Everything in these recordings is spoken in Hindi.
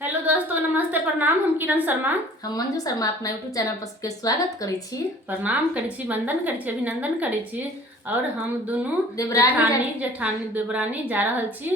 हेलो दोस्तों, नमस्ते, प्रणाम। हम किरण शर्मा, हम मंजू शर्मा अपना यूट्यूब चैनल पर सबके स्वागत करै छी, प्रणाम करै छी, वंदन करै छी, अभिनंदन करै छी। और हम दोनों जेठानी देवरानी जा रहल छी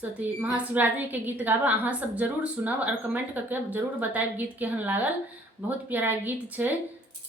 सती महाशिवरात्रि के गीत गाबऽ। अहाँ सब जरूर सुनब और कमेंट करके जरूर बताएब गीत केहन लागल। बहुत प्यारा गीत छै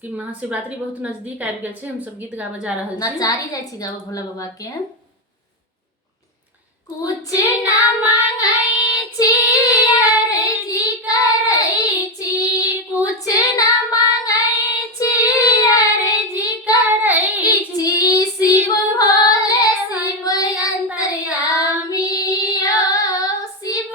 कि महाशिवरात्रि बहुत नजदीक आबि गेल छै। हम सब गीत गाबऽ जा रहल छी। नचारी जाइ छी गाबऽ भोला बाबा के। कुछ न मांगा